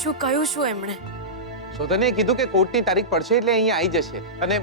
શું કહ્યું શું એમણે? શોધને કીધું કે કોર્ટની તારીખ પડશે એટલે અહીંયા આવી જશે અને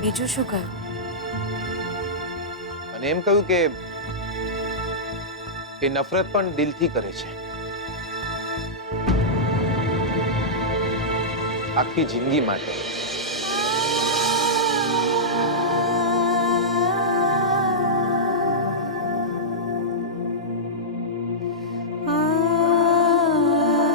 બીજું શું કહ્યું? અને એમ કહ્યું કે નફરત પણ દિલથી કરે છે, આખી જિંદગી માટે.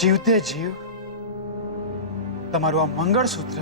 જીવતે જીવ તમારું આ મંગળસૂત્ર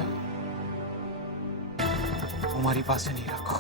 હું મારી પાસે નહીં રાખો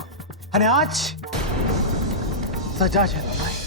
અને આ જ સજા છે તમારી.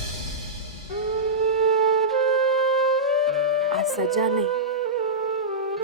આ સજા નહીં,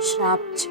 શ્રાપ છે.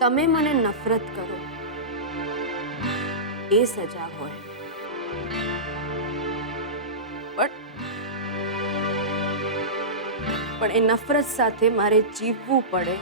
તમે મને નફરત કરો એ સજા હોય, પણ એ નફરત સાથે મારે જીવવું પડે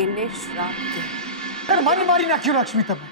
એને શ્રાપ કહેવાય. મન મારી નાખ્યું લક્ષ્મી, તમે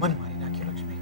મન મારી નાખ્યું લક્ષ્મી.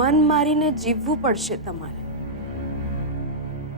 મન મારીને જીવવું પડશે તમારે.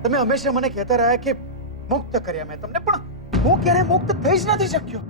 તમે હંમેશા મને કહેતા રહ્યા કે મુક્ત કર્યા મેં તમને, પણ હું ક્યારે મુક્ત થઈ જ નથી શક્યો.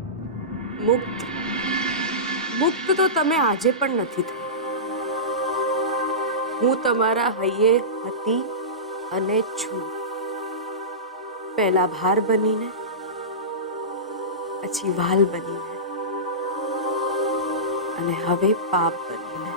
મુક્ત તો તમે આજે પણ નથી થઈ. હું તમારા હૈયે હતી અને છું. પહેલા ભાર બનીને, પછી વાલ બનીને, અને હવે પાપ બનીને.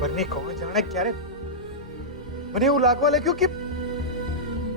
બંને કોણ જાણે ક્યારે મને એવું લાગવા લાગ્યું કે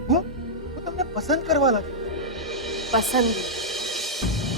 હું તમને પસંદ કરવા લાગ્યો.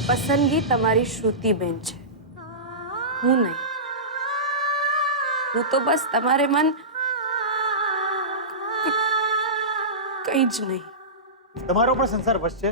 પસંદગી તમારી શ્રુતિબેન છે, હું નહીં. હું તો બસ તમારે મન કંઈ જ નહીં. તમારો પણ સંસાર વસશે,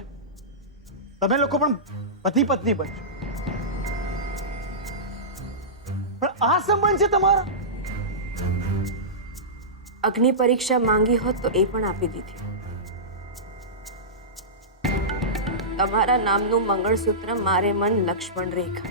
તમે લોકો પણ પતિ પત્ની બનશો, પણ આ સંબંધ છે તમારા. અગ્નિ પરીક્ષા માંગી હોત તો એ પણ આપી દીધી. તમારા નામનું મંગળસૂત્ર મારે મન લક્ષ્મણ રેખા.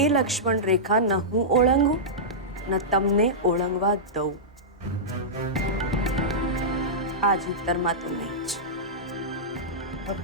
એ લક્ષ્મણ રેખા ન હું ઓળંગું ન તમને ઓળંગવા દઉં. આ જ ઉત્તરમાં તો નહીં જ.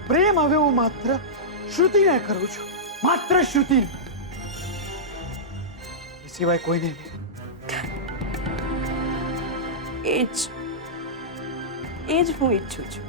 પ્રેમ હવે હું માત્ર શ્રુતિને કરું છું, માત્ર શ્રુતિને, એ સિવાય કોઈને નહીં. એ જ હું ઈચ્છું છું.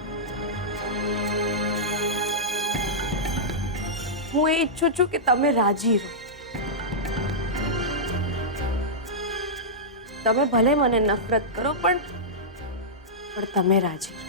હું એ ઈચ્છું છું કે તમે રાજી રહો. તમે ભલે મને નફરત કરો, પણ તમે રાજી રહો.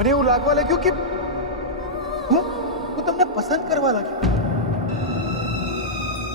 મને એવું લાગવા લાગ્યું કે હું તમને પસંદ કરવા લાગ્યો.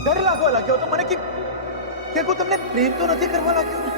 ડર લાગવા લાગ્યો તો મને કે હું તમને પ્રેમ તો નથી કરવા લાગ્યો ને.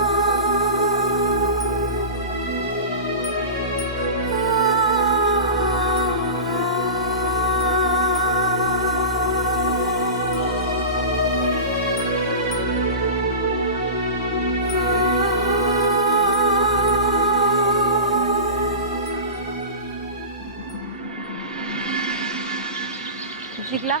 જીગલા,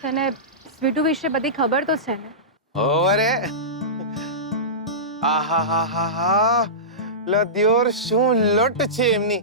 તને સ્વીટુ વિશે બધી ખબર તો છે ને? ઓરે આહાહાહાહા લદ્યોર શું લટ છે એમની.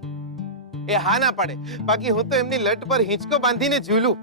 એ હા ના પાડે, બાકી હું તો એમની લટ પર હિંચકો બાંધીને ઝૂલું.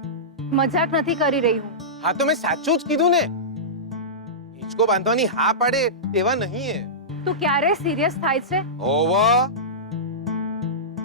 મજાક નથી કરી રહી હું. હા તો મેં સાચું જ કીધું ને. હિંચકો બાંધવાની હા પાડે એવા નહીં એ. તું ક્યારે સિરિયસ થાય છે? ઓવા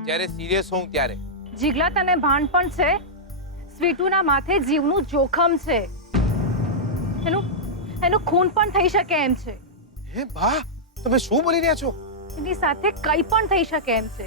જ્યારે સિરિયસ હોઉં ત્યારે. જીગલા, તને ભાન પણ છે સ્વીટુના માથે જીવનું જોખમ છે. એનું ખૂન પણ થઈ શકે એમ છે. હે બા, તમે શું બોલી રહ્યા છો? એની સાથે કંઈ પણ થઈ શકે એમ છે.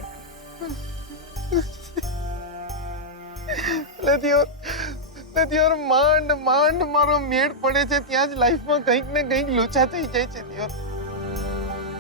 લદ્યોર માંડ મારો મેળ પડે છે ત્યાં જ લાઈફમાં કંઈક ને કંઈક લોચા થઈ જાય છે દિયોર.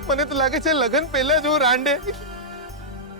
મને તો લાગે છે લગન પહેલા જ હું રાંડે.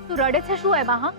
તું રડે છે શું એમાં? હા,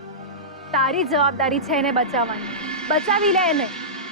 તારી જવાબદારી છે એને બચાવવાની. બચાવી લે એને.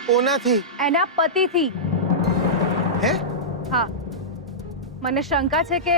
કોનાથી? એના પતિથી. હે? હા, મને શંકા છે કે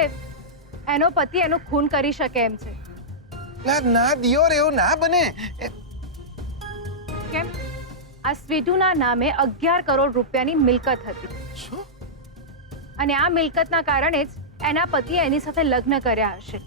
એનો પતિ એનું ખૂન કરી શકે એમ છે. ના દિયોર, એવું ના બને. કેમ? આ સ્વીટુના નામે 11 કરોડ રૂપિયાની મિલકત હતી. શું? અને આ મિલકતના કારણે જ એના પતિએ એની સાથે લગ્ન કર્યા હશે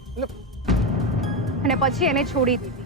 અને પછી એને છોડી દીધી.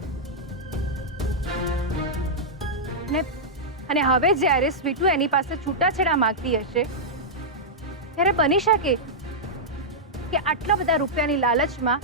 અને હવે જ્યારે સ્વીટુ એની પાસે છૂટાછેડા માંગતી હશે ત્યારે બની શકે કે આટલા બધા રૂપિયાની લાલચમાં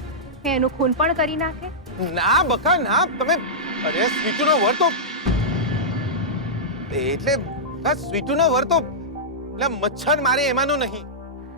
એનું ખૂન પણ કરી નાખે. ના બકા ના, તમે અરે સ્વીટુનો વર તો એટલે સ્વીટુનો વર તો મચ્છર મારે એમાંનો નહીં.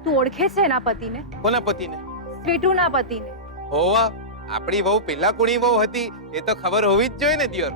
તું ઓળખે છે એના પતિને? કોના પતિને? સ્વીટુના પતિને. હોવા, આપણી વહુ પેલા કોની વહુ હતી એ તો ખબર હોવી જ જોઈએ ને દિયોર.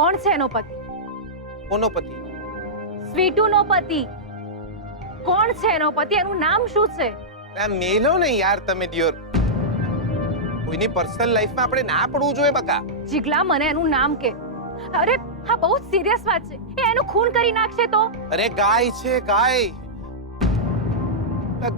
કોણ છે એનો પતિ? કોનો પતિ? સ્વીટુનો પતિ. કોણ છે એનો પતિ? એનું નામ શું છે? આ મેલો ને યાર તમે દિયોર. કોઈની પર્સનલ લાઈફમાં આપણે ના પડવું જોઈએ બકા. જીગલા, મને એનું નામ કે. અરે હા, બહુ સિરિયસ વાત છે. એ એનું ખૂન કરી નાખશે તો? અરે ગાય છે ગાય.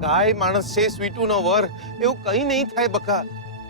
ગાય માણસ છે સ્વીટુનો વર, એવું કઈ નહીં થાય બકા.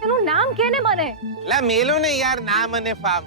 એનું નામ કે ને મને. લા મેલો ને યાર, ના મને ફામ.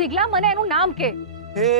જીગલા, મને એનું નામ કે. હે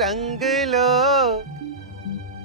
રંગલો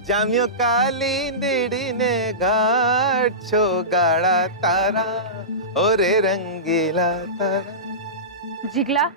જામ્યો કાલિંદડીને ઘાટ છો ગાળા તારા, ઓરે રંગીલા તારા. જીગલા,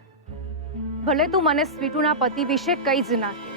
ભલે તું મને સ્વીટુના પતિ વિશે કઈ જ ના કે,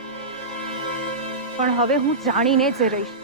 પણ હવે હું જાણીને જ રહીશ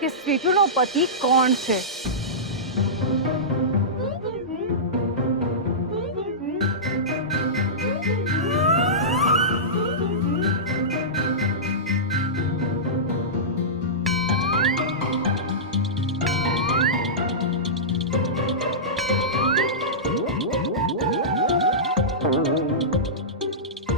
કે સ્વીટુનો પતિ કોણ છે.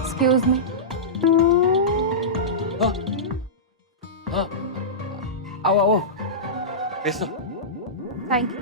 Excuse me. આવો બેસો. Thank you.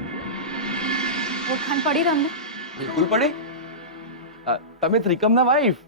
ઓળખાણ પડી તમને? બિલકુલ પડી. તમે ત્રિકમના વાઈફ?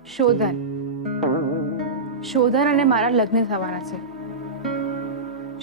શોધન અને મારા લગ્ન થવાના છે.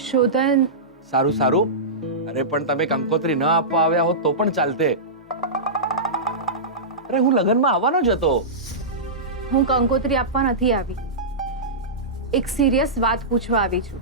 શોધન. સારું. અરે પણ તમે કંકોત્રી ન આપવા આવ્યા હોત તો પણ ચાલતે. અરે હું લગ્નમાં આવવાનો જ હતો. હું કંકોત્રી આપવા નથી આવી. એક સિરિયસ વાત પૂછવા આવી છું.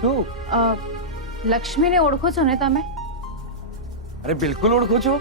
શું? લક્ષ્મીને ઓળખો છો ને તમે? અરે બિલકુલ ઓળખું છું.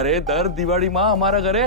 અરે દર દિવાળીમાં અમારા ઘરે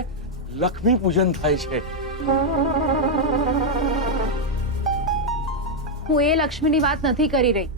લક્ષ્મી પૂજન થાય છે. હું એ લક્ષ્મીની વાત નથી કરી રહી.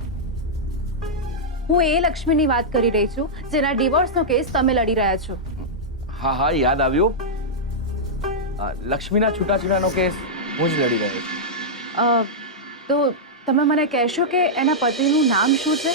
હું એ લક્ષ્મીની વાત કરી રહી છું જેના ડિવોર્સનો કેસ તમે લડી રહ્યા છો. હા યાદ આવ્યું. લક્ષ્મીના છૂટાછેડાનો કેસ હું જ લડી રહ્યો છું. તો તમે મને કહેશો કે એના પતિનું નામ શું છે?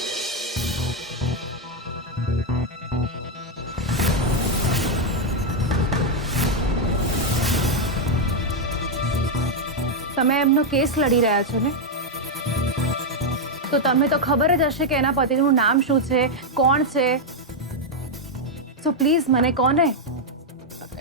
તમે એમનો કેસ લડી રહ્યા છો ને, તો તમને તો ખબર જ હશે કે એના પતિનું નામ શું છે, કોણ છે. સો પ્લીઝ મને કોને?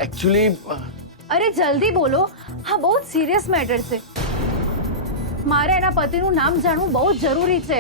એકચ્યુઅલી અરે જલ્દી બોલો. હા બહુ જ સિરિયસ મેટર છે. મારે એના પતિનું નામ જાણવું બહુ જ જરૂરી છે.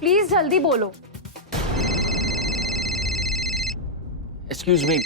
પ્લીઝ જલ્દી બોલો. Excuse me.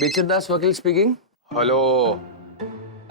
બેચરદાસ વકીલ સ્પીકિંગ. હલો,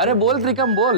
અરે બોલ ત્રિકમ બોલ.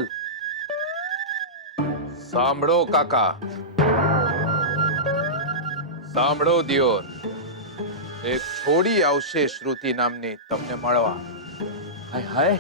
સાંભળો કાકા, સાંભળો દિયોર. એક છોડી આવશે શ્રુતિ નામની તમને મળવા. હાય હાય,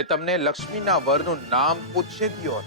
એ તમને લક્ષ્મીના વરનું નામ પૂછશે દિયોર.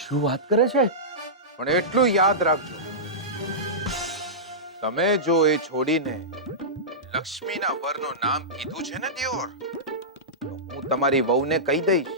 શું વાત કરે છે? પણ એટલું યાદ રાખજો, તમે જો એ છોડીને લક્ષ્મીના વરનું નામ કીધું છે ને દિયોર, તો હું તમારી વહુને કહી દઈશ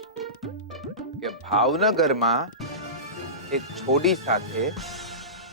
કે ભાવનગરમાં એક છોડી સાથે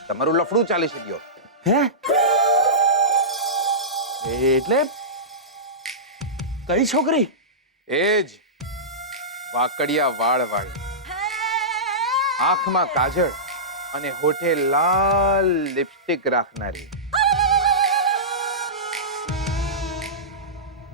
તમારું લફડું ચાલે છે દિયોર. હે? એટલે કઈ છોકરી? એ જ વાકડિયા વાળ વાળી, આંખમાં કાજળ અને હોઠે લાલ લિપસ્ટિક રાખનારી,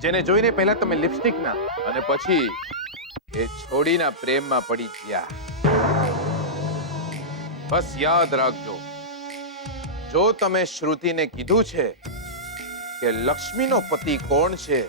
જેને જોઈને પહેલા તમે લિપસ્ટિક ના અને પછી એ છોડીના પ્રેમમાં પડી ગયા. બસ યાદ રાખજો, જો તમે શ્રુતિને કીધું છે કે લક્ષ્મીનો પતિ કોણ છે,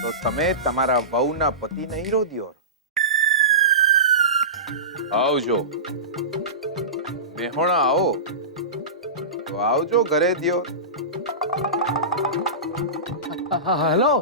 તો તમે તમારા વહુના પતિ નહીં રો દિયોર. આવજો, મેહોણા આવો તો આવજો ઘરે દિયોર. Hello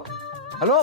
hello.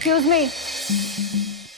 એક્સક્યુઝ મી,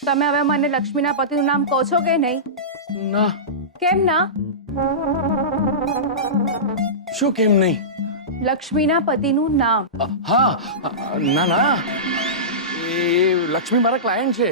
તમે હવે મને લક્ષ્મીના પતિનું નામ કહો છો કે નહીં? ના. કેમ ના? શું કેમ નહીં? લક્ષ્મીના પતિનું નામ. હા, ના ના, એ લક્ષ્મી મારા ક્લાયન્ટ છે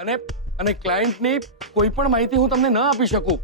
અને અને ક્લાયન્ટની કોઈ પણ માહિતી હું તમને ન આપી શકું.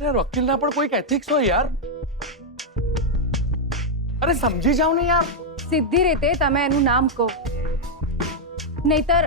અરે વકીલના પણ કોઈક એથિક્સ હોય યાર. અરે સમજી જાવ ને યાર. સીધી રીતે તમે એનું નામ કહો, નહીતર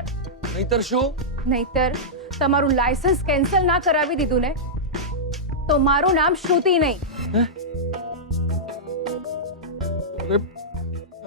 નહીતર શું? નહીતર તમારું લાયસન્સ કેન્સલ ના કરાવી દીધું ને, તો મારું નામ શ્રુતિ નહીં. અરે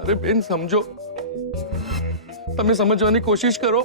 અરે બેન સમજો, તમે સમજવાની કોશિશ કરો.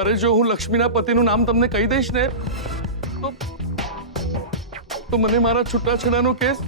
અરે જો હું લક્ષ્મીના પતિનું નામ તમને કહી દઈશ ને તો મને મારા છૂટાછેડાનો કેસ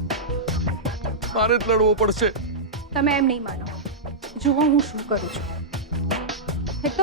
મારે જ લડવો પડશે. તમે એમ નહીં માનો. જુઓ હું શું કરું છું. એક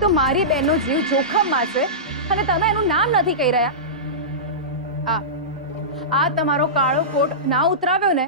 તો મારી બહેનનો જીવ જોખમમાં છે અને તમે એનું નામ નથી કહી રહ્યા. આ તમારો કાળો કોટ ના ઉતરાવ્યો ને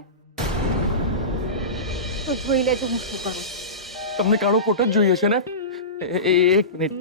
તો જોઈ લેજો હું શું કરું. તમને કાળો કોટ જ જોઈએ છે ને? એક મિનિટ.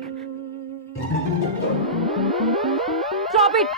Stop it.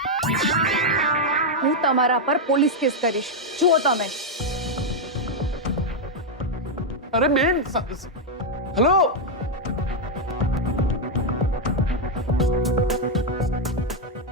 હું તમારા પર પોલીસ કેસ કરીશ. જુઓ તમે. અરે બેન, હેલો.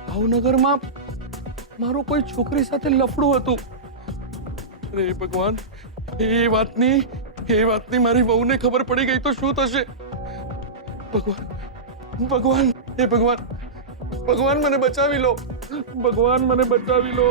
ભાવનગરમાં મારો કોઈ છોકરી સાથે લફડું હતું. અરે ભગવાન, એ વાતની મારી વહુને ખબર પડી ગઈ તો શું થશે? ભગવાન ભગવાન, હે ભગવાન, ભગવાન મને બચાવી લો, ભગવાન મને બચાવી લો.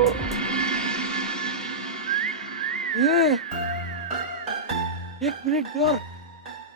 એક મિનિટ યાર,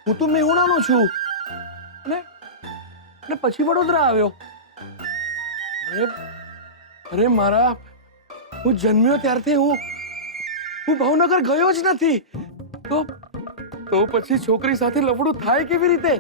હું તો મેહુણાનો છું અને પછી વડોદરા આવ્યો. અરે મારા, હું જન્મ્યો ત્યારથી હું ભાવનગર ગયો જ નથી. તો પછી છોકરી સાથે લફડું થાય કેવી રીતે?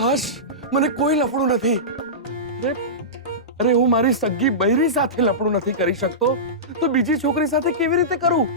હાશ, મને કોઈ લફડું નથી. અરે હું મારી સગી બૈરી સાથે લફડું નથી કરી શકતો તો બીજી છોકરી સાથે કેવી રીતે કરું?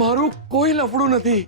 મારું કોઈ લફડું નથી.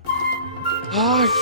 હાશ.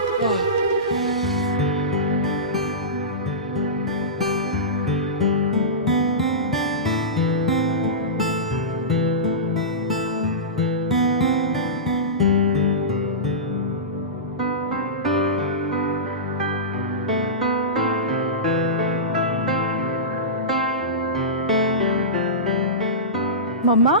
મમ્મા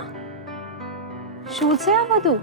શું છે આ બધું?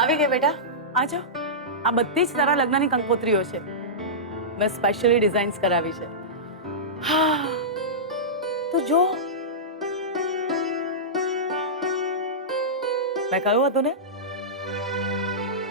આવી ગઈ બેટા, આ જો આ બધી જ તારા લગ્નની કંકોત્રીઓ છે. મેં સ્પેશિયલી ડિઝાઇન્સ કરાવી છે. હા તો જો મેં કહ્યું હતું ને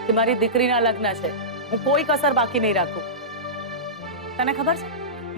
કે મારી દીકરીના લગ્ન છે, હું કોઈ કસર બાકી નહીં રાખું. તને ખબર છે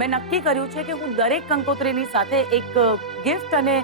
મેં નક્કી કર્યું છે કે હું દરેક કંકોત્રીની સાથે એક ગિફ્ટ અને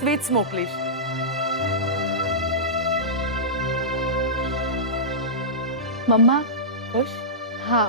સ્વીટ્સ મોકલીશ. મમ્મા ખુશ? હા,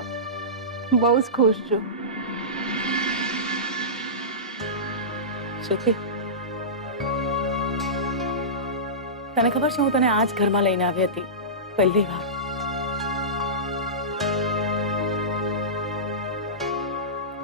બહુ જ ખુશ છું. શ્રુતિ, તને ખબર છે હું તને આ જ ઘરમાં લઈને આવી હતી પહેલી વાર.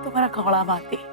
તો મારા ખોળામાં હતી.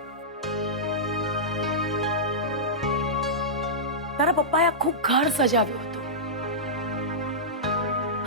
તારા પપ્પાએ આખું ઘર સજાવ્યું હતું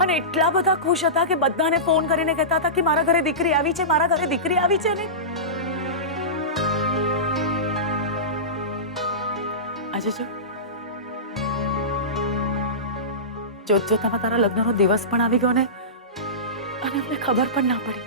અને એટલા બધા ખુશ હતા કે બધાને ફોન કરીને કહેતા હતા કે મારા ઘરે દીકરી આવી છે, મારા ઘરે દીકરી આવી છે. ને આજે જો જોત જોતામાં તારા લગ્નનો દિવસ પણ આવી ગયો ને અને અમને ખબર પણ ના પડી.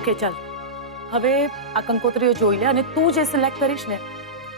ઓકે ચાલ, હવે આ કંકોત્રીઓ જોઈ લે અને તું જે સિલેક્ટ કરીશ ને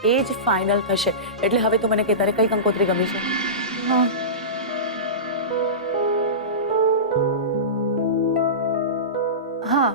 એ જ ફાઇનલ થશે. એટલે હવે તું મને કે તારે કઈ કંકોત્રી ગમી છે? હા,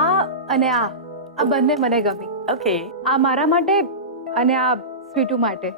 આ અને આ બંને મને ગમી. ઓકે, આ મારા માટે અને આ સ્વીટુ માટે.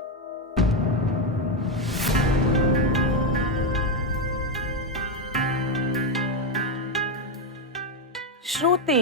શ્રુતિ,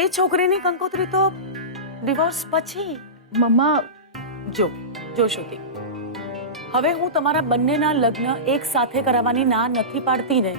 એ છોકરીની કંકોત્રી તો ડિવોર્સ પછી. મમ્મા જો શ્રુતિ, હવે હું તમારા બંનેના લગ્ન એક સાથે કરાવવાની ના નથી પાડતી ને.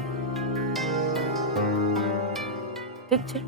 ઠીક છે,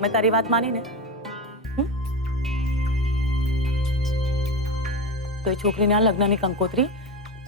મેં તારી વાત માની ને. તો એ છોકરીના લગ્નની કંકોત્રી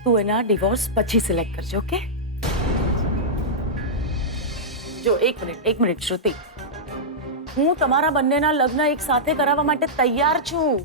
તું એના ડિવોર્સ પછી સિલેક્ટ કરજો. ઓકે? જો એક મિનિટ શ્રુતિ, હું તમારા બંનેના લગ્ન એક સાથે કરાવવા માટે તૈયાર છું,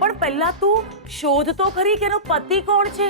પણ પહેલા તું શોધ તો ખરી કે એનો પતિ કોણ છે,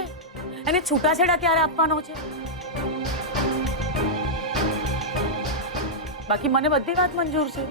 એને છૂટાછેડા ક્યારે આપવાનો છે. બાકી મને બધી વાત મંજૂર છે.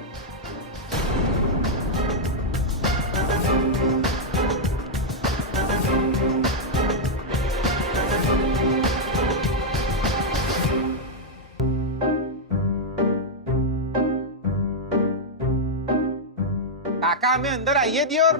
કાકા અમે અંદર આવીએ દિયોર.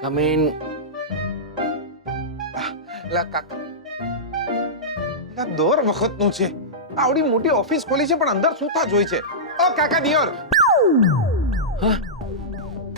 Come in. લા કાકા, લા દોર વખતનું છે. આવડી મોટી ઓફિસ ખોલી છે પણ અંદર સુતા જ હોય છે. ઓ કાકા દિયોર.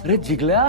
અરે જીગલા,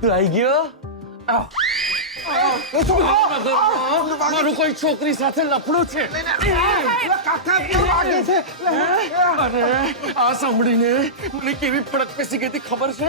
તું આવી ગયો? મારું કોઈ છોકરી સાથે લફડું છે. કાકા દિયોર વાગે છે. અરે આ સાંભળીને મને કેવી ફડક પેસી ગઈ હતી ખબર છે?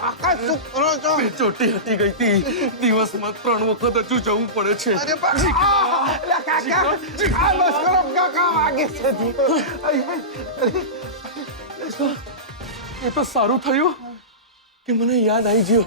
કાકા શું કરો છો? બે ચોટી હટી ગઈ હતી. દિવસમાં 3 વખત હજુ જવું પડે છે. અરે કાકા બસ કરો, કાકા વાગે છે. એ તો સારું થયું કે મને યાદ આવી ગયું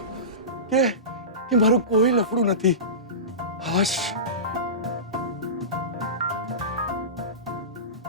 કે મારું કોઈ લફડું નથી. હશ.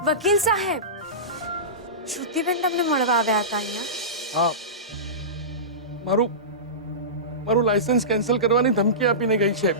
વકીલ સાહેબ, શ્રુતિબેન તમને મળવા આવ્યા હતા અહીંયા. હા, મારું લાયસન્સ કેન્સલ કરવાની ધમકી આપીને ગઈ છે.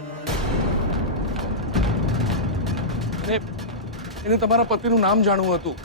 એને તમારા પતિનું નામ જાણવું હતું.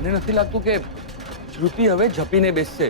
મને નથી લાગતું કે શ્રુતિ હવે ઝપીને બેસશે.